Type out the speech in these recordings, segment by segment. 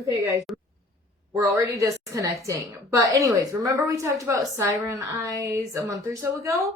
Okay, guys, we're already disconnecting. But anyways, remember we talked about siren eyes a month or so ago?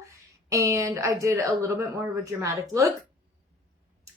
And I did a little bit more of a dramatic look.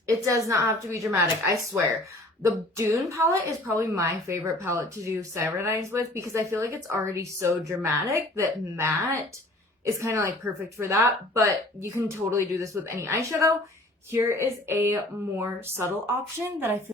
It does not have to be dramatic, I swear. The Dune palette is probably my favorite palette to do siren eyes with because I feel like it's already so dramatic that matte is kind of like perfect for that. But you can totally do this with any eyeshadow. Here is a more subtle option that I feel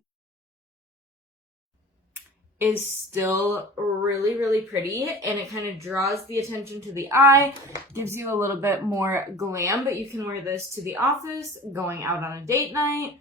is still really, really pretty, and it kind of draws the attention to the eye, gives you a little bit more glam, but you can wear this to the office, going out on a date night,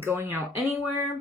going out anywhere,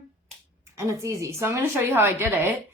and it's easy. So I'm going to show you how I did it.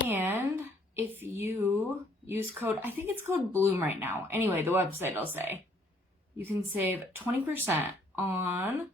And if you use code, I think it's code Bloom right now. Anyway, the website will say, you can save 20% on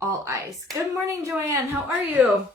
all eyes. Good morning, Joanne. How are you?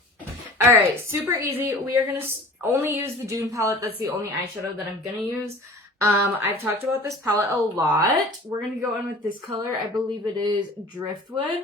All right, super easy. We are going to only use the Dune palette. That's the only eyeshadow that I'm going to use. I've talked about this palette a lot. We're going to go in with this color. I believe it is Driftwood.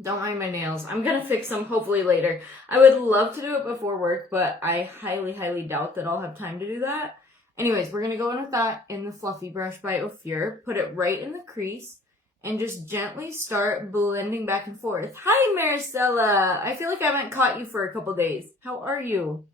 Don't mind my nails. I'm going to fix them hopefully later. I would love to do it before work, but I highly, highly doubt that I'll have time to do that. Anyways, we're going to go in with that in the Fluffy Brush by Ophir. Put it right in the crease. And just gently start blending back and forth. Hi, Maricela. I feel like I haven't caught you for a couple days. How are you?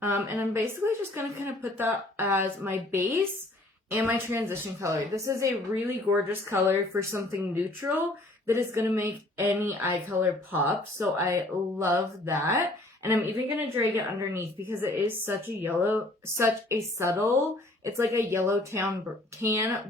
And I'm basically just going to kind of put that as my base and my transition color. This is a really gorgeous color for something neutral that is going to make any eye color pop. So I love that. And I'm even going to drag it underneath because it is such a subtle, it's like a yellow tan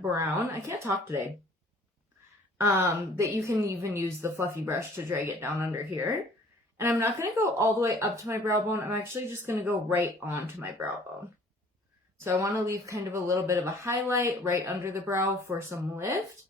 brown. I can't talk today. That you can even use the fluffy brush to drag it down under here. And I'm not going to go all the way up to my brow bone. I'm actually just going to go right onto my brow bone. So I want to leave kind of a little bit of a highlight right under the brow for some lift.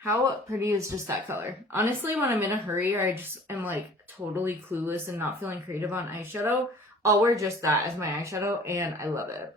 How pretty is just that color? Honestly, when I'm in a hurry or I just am like totally clueless and not feeling creative on eyeshadow, I'll wear just that as my eyeshadow and I love it.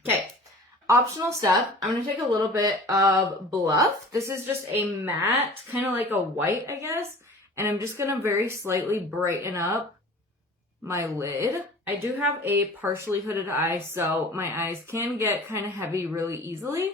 Okay, optional step. I'm going to take a little bit of Bluff. This is just a matte, kind of like a white, I guess. And I'm just going to very slightly brighten up my lid. I do have a partially hooded eye, so my eyes can get kind of heavy really easily.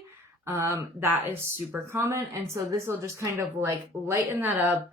That is super common. And so this will just kind of like lighten that up,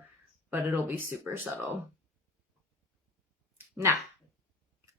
but it'll be super subtle. Now,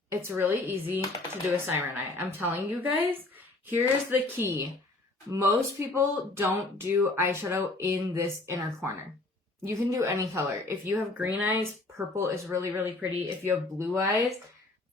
it's really easy to do a siren eye. I'm telling you guys, here's the key. Most people don't do eyeshadow in this inner corner. You can do any color. If you have green eyes, purple is really, really pretty. If you have blue eyes,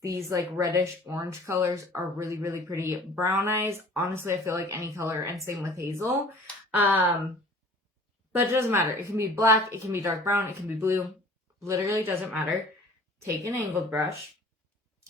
these like reddish orange colors are really, really pretty. Brown eyes, honestly, I feel like any color, and same with hazel. But it doesn't matter. It can be black, it can be dark brown, it can be blue. Literally doesn't matter. Take an angled brush.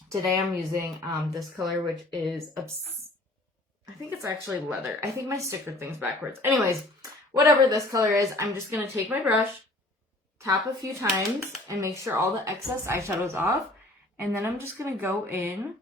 Today I'm using this color, which is, I think it's actually leather. I think my sticker thing's backwards. Anyways, whatever this color is, I'm just going to take my brush, tap a few times, and make sure all the excess eyeshadow's off. And then I'm just going to go in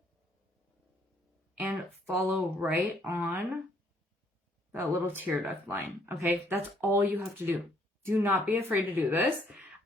and follow right on that little tear duct line. Okay, that's all you have to do. Do not be afraid to do this.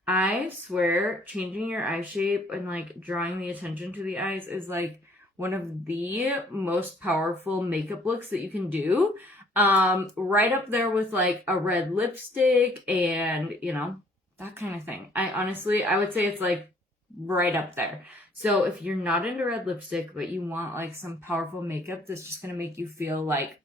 I swear, changing your eye shape and like drawing the attention to the eyes is like one of the most powerful makeup looks that you can do. Right up there with like a red lipstick and, you know, that kind of thing. I would say it's like right up there. So if you're not into red lipstick, but you want like some powerful makeup that's just going to make you feel like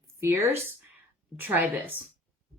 fierce, try this.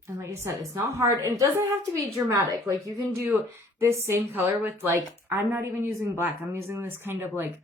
And like I said, it's not hard and it doesn't have to be dramatic. Like you can do this same color with like, I'm not even using black. I'm using this kind of like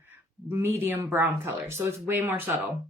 medium brown color. So it's way more subtle.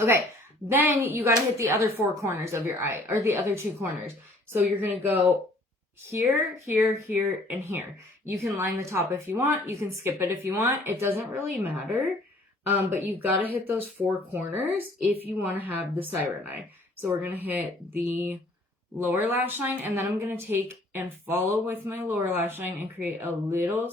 Okay. Then you got to hit the other four corners of your eye, or the other two corners. So you're going to go here, here, here, and here. You can line the top if you want. You can skip it if you want. It doesn't really matter. But you've got to hit those four corners if you want to have the siren eye. So we're going to hit the lower lash line, and then I'm going to take and follow with my lower lash line and create a little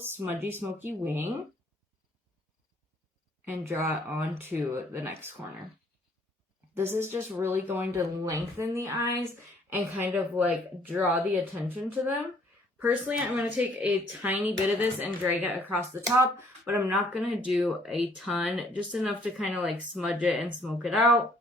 smudgy, smoky wing and draw it onto the next corner. This is just really going to lengthen the eyes and kind of like draw the attention to them. Personally, I'm going to take a tiny bit of this and drag it across the top, but I'm not going to do a ton, just enough to kind of like smudge it and smoke it out.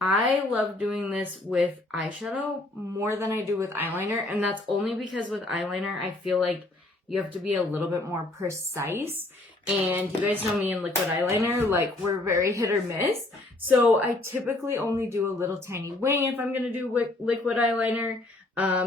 I love doing this with eyeshadow more than I do with eyeliner, and that's only because with eyeliner, I feel like you have to be a little bit more precise. And you guys know me and liquid eyeliner, like we're very hit or miss. So I typically only do a little tiny wing if I'm going to do liquid eyeliner,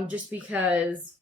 just because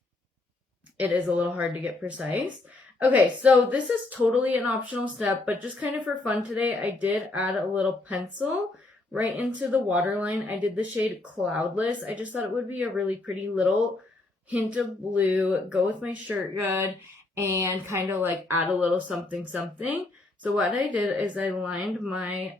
it is a little hard to get precise. Okay, so this is totally an optional step, but just kind of for fun today, I did add a little pencil right into the waterline. I did the shade Cloudless. I just thought it would be a really pretty little hint of blue, go with my shirt good, and kind of like add a little something something. So what I did is I lined my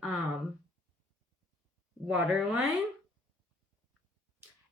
waterline,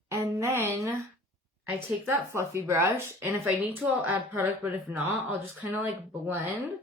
and then I take that fluffy brush, and if I need to, I'll add product, but if not, I'll just kind of like blend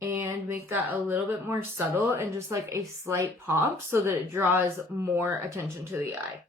and make that a little bit more subtle and just like a slight pop so that it draws more attention to the eye.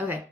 Okay,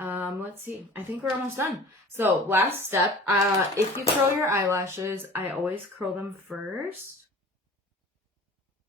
let's see. I think we're almost done. So last step, if you curl your eyelashes, I always curl them first.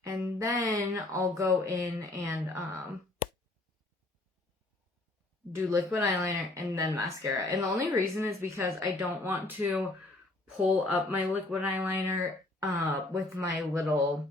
And then I'll go in and do liquid eyeliner and then mascara. And the only reason is because I don't want to pull up my liquid eyeliner with my little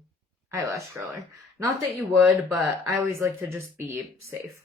eyelash curler. Not that you would, but I always like to just be safe.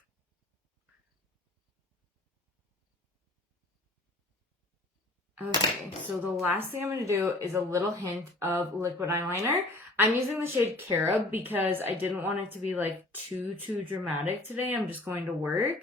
Okay, so the last thing I'm going to do is a little hint of liquid eyeliner. I'm using the shade Carob because I didn't want it to be like too dramatic today. I'm just going to work.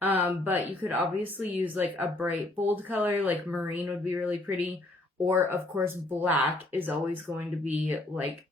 But you could obviously use like a bright bold color, like marine would be really pretty. Or of course black is always going to be like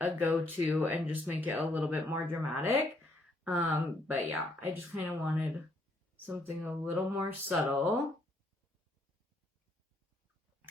a go-to and just make it a little bit more dramatic. But yeah, I just kind of wanted something a little more subtle.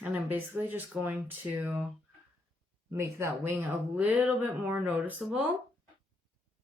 And I'm basically just going to make that wing a little bit more noticeable.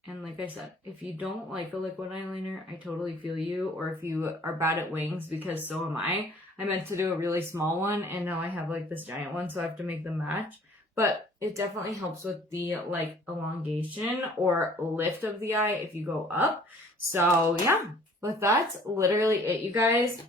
And like I said, if you don't like a liquid eyeliner, I totally feel you. Or if you are bad at wings, because so am I. I meant to do a really small one, and now I have like this giant one, so I have to make them match. But it definitely helps with the like elongation or lift of the eye if you go up. So yeah, but that's literally it, you guys.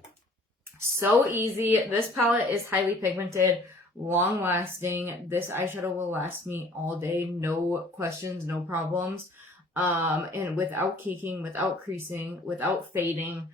So easy. This palette is highly pigmented, long lasting. This eyeshadow will last me all day. No questions, no problems. And without caking, without creasing, without fading.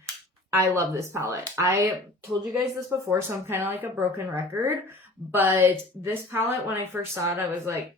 I love this palette. I told you guys this before, so I'm kind of like a broken record. But this palette, when I first saw it, I was like,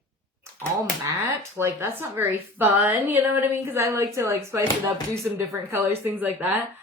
all matte? Like, that's not very fun, you know what I mean? Because I like to like spice it up, do some different colors, things like that.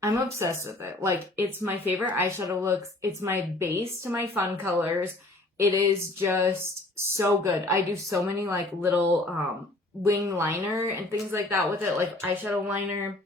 I'm obsessed with it. Like, it's my favorite eyeshadow looks. It's my base to my fun colors. It is just so good. I do so many like little wing liner and things like that with it, like eyeshadow liner.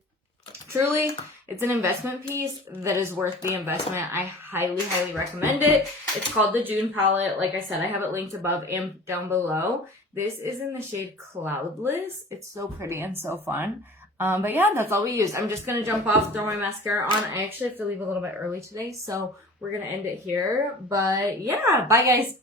Truly, it's an investment piece that is worth the investment. I highly, highly recommend it. It's called the June palette. Like I said, I have it linked above and down below. This is in the shade Cloudless. It's so pretty and so fun. But yeah, that's all we use. I'm just going to jump off, throw my mascara on. I actually have to leave a little bit early today, so we're going to end it here. But yeah, bye guys.